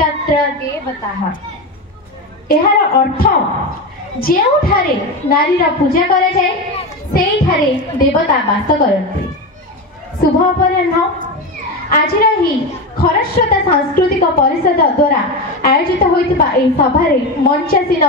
तत्र देवताः एहार अर्थ जेउठारे नारीर पूजा करा जाए सेइठारे देवता वास करते। शुभ अपराह्न आज ही खरस्रोता सांस्कृतिक परिषद द्वारा आयोजित होइतिबा एई सभारे मंचासीन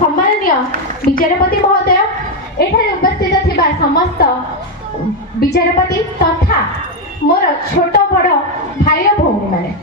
सम्माननीय विचारपति महोदय एठारे उपस्थित थिबा समस्त विचारपति तथा मोर छोट बड़ भाई भौणी माने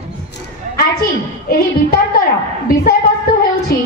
आज एही वितर्कर विषय वस्तु हेउछि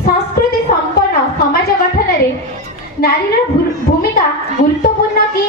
संस्कृति संपन्न समाज गठन रे नारीर भूमिका गुरुत्वपूर्ण कि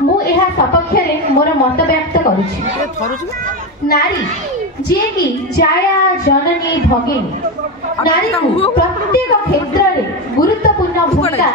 मु एहा सपक्ष रे मोर मत व्यक्त करूछि। नारी जे कि जाया जननी भगिनी नारी को प्रत्येक क्षेत्र रे गुरुत्वपूर्ण भूमिका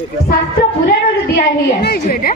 शास्त्र पुराण रे दिया हे आछि।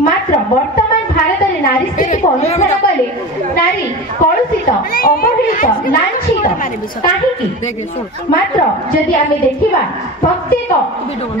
मात्र वर्तमान भारत रे नारी स्थिति को अनुसरण कले नारी कलुषित अवहेलित लांछित काहेकि मात्र जदि आमे देखिबा प्रत्येक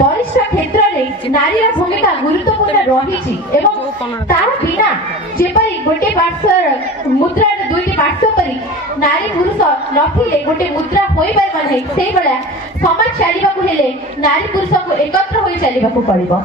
वरिष्ठ क्षेत्र रे नारी भूमिका गुरुत्वपूर्ण रहिछि एवं तार बिना जेपरि गोटे पार्श्व मुद्रा रे दुईटी पार्श्व परि नारी पुरुष नथिले गोटे मुद्रा होई परबा नै सेहि बेला समाज चलिबा को हेले नारी पुरुष को एकत्र होई चलिबा को पड़िबो।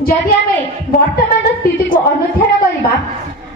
जदि आमे वर्तमान स्थिति को अनुध्यान करिबा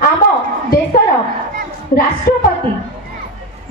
आम देशर राष्ट्रपति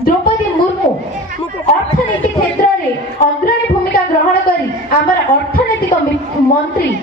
द्रौपदी मुर्मू अर्थनीति क्षेत्र रे अग्रणी भूमिका ग्रहण करी आमर अर्थनैतिक मंत्री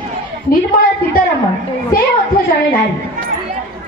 निर्मला सीतारमण से मध्य जणे नारी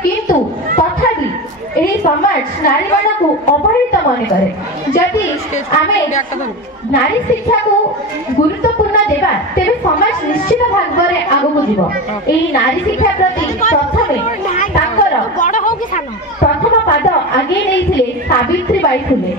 किंतु तथापि एही समाज नारी मानकु अवहेलित मन करे। जदि आमे नारी शिक्षा को गुरुत्वपूर्ण देबा तेबे समाज निश्चित भाग रे आगु जीवो। एही नारी शिक्षा प्रति प्रथमे ताकर प्रथम पाद आगे नैथिले सावित्री बाई फुले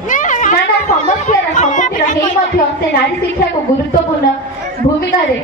नाना समस्यार सम्मुखीन हेई मध्य से नारी शिक्षा को गुरुत्वपूर्ण भूमिका रे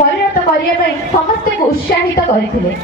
परिणत करिया पई समस्त को उत्साहित करिथिले।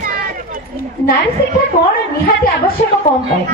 नारी शिक्षा कौन निहाती आवश्यक कौन पाए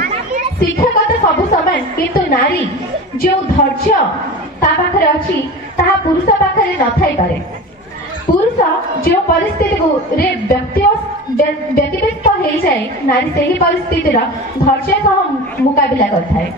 शिक्षक तो सब समान किंतु नारी जो धैर्य ता पाखरे अछि ताहा पुरुष पाखरे न थाई पारे। पुरुष जो परिस्थिति को रे व्यतिव्यस्त हो जाए नारी सेही परिस्थिति रा धैर्य सह मुकाबिला करथाय।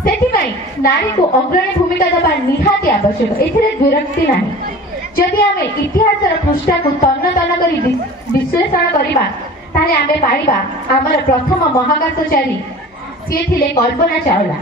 सेथिबाई नारी को अग्रणी भूमिका देबा निहाती आवश्यक एथिरे विरक्ति नाही। जदि आमे इतिहासर पृष्ठा को तन्न तन्न करी विश्लेषण करिबा ताले आमे पाइबा आमर प्रथम महाकाशचारी से थिले कल्पना चावला।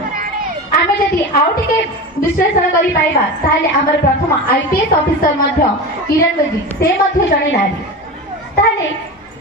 आमे जदि आउ टिके विश्लेषण करि पाइबा ताले आमर प्रथम आईपीएस ऑफिसर मध्य किरण बेदी से मध्य जणे नारी। ताले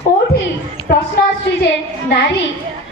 कोठी प्रश्न आछि जे नारी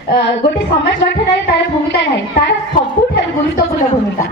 गोटे समाज गठन रे तार भूमिका नाही तार सबुठार गुरुत्वपूर्ण भूमिका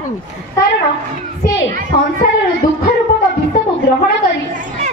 कारण से संसार रे दुख रूपक विष को ग्रहण करी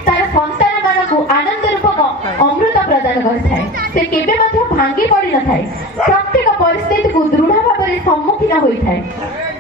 तार संतान मानकु आनंद रूपक अमृत प्रदान करथाय। से केबे मध्य भांगी पड़ी न थाय प्रत्येक परिस्थिति को दृढ़ भाव रे सम्मुखीन होई थाय।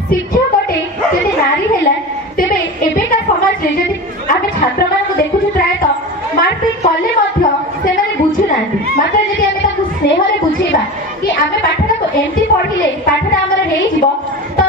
शिक्षा गोटे जदि नारी हेला तेबे एबेका समाज रे जदि आमे छात्र मान को देखुछु प्राय तो मारपीट कले मध्य से माने बुझु नांती मात्र जदि आमे ताकु स्नेह रे बुझेबा कि आमे पाठटा को एमती पढिले पाठटा हमर हेई जिवो तो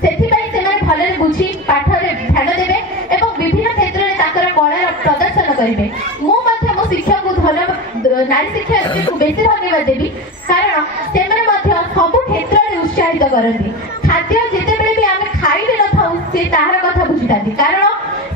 सेथि पई से माने भले बुझी पाठ रे ध्यान देबे एवं विभिन्न क्षेत्र रे ताकर कला प्रदर्शन करिवे। मो मध्य मो शिक्षक को धन्यवाद नारी शिक्षा को बेसी धन्यवाद देबी कारण से माने मध्य सब क्षेत्र रे उत्साहित करंती। खाद्य जेते बेले भी आमे खाइबे न थाउ से ताहार कथा बुझितांती कारण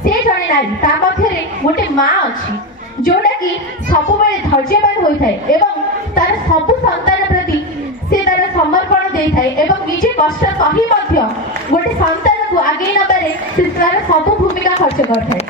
से जणे नारी ता मध्य रे गोटे मां अछि जोडा कि सब बेले धैर्यवान होई थाए एवं तार सब संतान प्रति से तार समर्पण देई थाए एवं निजे कष्ट सही मध्य गोटे संतान को आगे नबारे से तार सब भूमिका खर्च करथाय।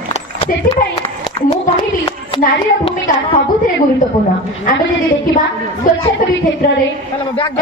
सेति पई मु कहिबी नारीर भूमिका सबुथिरे गुरुत्वपूर्ण। आमे जदि देखिबा स्वच्छता क्षेत्र रे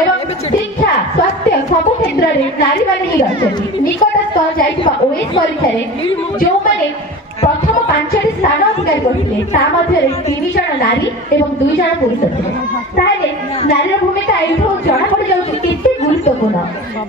एवं शिक्षा स्वास्थ्य सब क्षेत्र रे नारी माने ही रहछथि। निकटस्थ जाइतिबा ओएस परीक्षा रे जो माने प्रथम 5टी स्थान अधिकार करथिले ता मध्य रे 3 जण नारी एवं 2 जण पुरुष थिले। ताले नारीर भूमिका एठो जणा पड़ जाउछि केते गुरुत्वपूर्ण।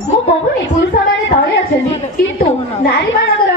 मु बहुनी पुरुष माने तळे अछथि किंतु नारी मानकर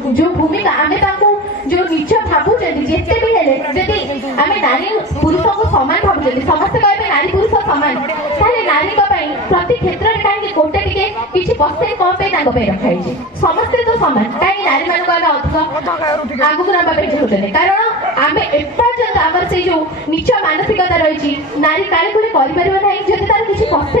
जो भूमिका आमे ताको जो निच भाबु जदि जेते भी हेले जदि आमे नारी पुरुष को समान भाबु जदि समस्त कहबे नारी पुरुष समान ताले नारी को पई प्रति क्षेत्र रे काहे कोटे टिके किछि पस्ते को पे ताको पे रखाइ छै समस्त तो समान काहे नारी मान को अधिक आगु को नबा पे होतले कारण आमे एपर्यंत आमर से जो नीच मानसिकता रही नारी काले कोले करि परबो नाही जदि तार किछि पस्ते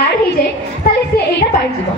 ऐड हे जाय ताले सुविधा पाइजिब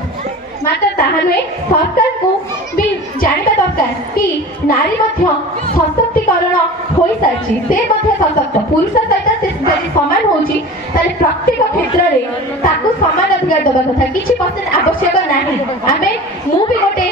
मात्र ताहा नुहे सरकार को भी जानवा दरकार कि नारी सशक्तिकरण हो सारी से सशक्त पुरुष सहित से सामान होची प्रत्येक क्षेत्र में ताकू समान अधिकार दबा कथा किछि परसेंट आवश्यक नाही आमे मु भी गोटे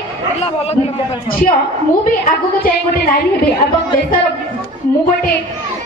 झियो मु भी आगु को चाहे गोटे नारी हेबे एवं देशर मु गोटे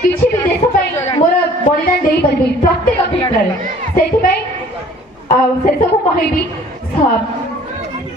किछि भी देश पई मोर बलिदान देई परबी प्रत्येक क्षेत्र में सेथि पई से सब कहबी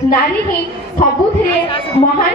नारी ही सबुथिरे महान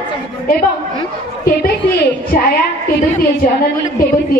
एवं केबे सी छाया केबे सी जननी केबे सी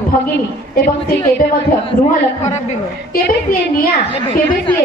भगिनी एवं से केबे मध्य गृहलक्ष्मी केबे सी निया केबे सी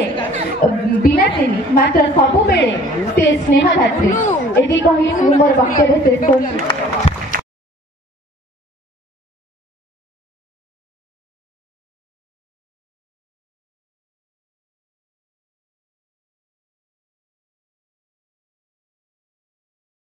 विनाशिनी मात्र सबु बेले से स्नेहदात्री एति कहि मोर वक्तव्य शेष करछि।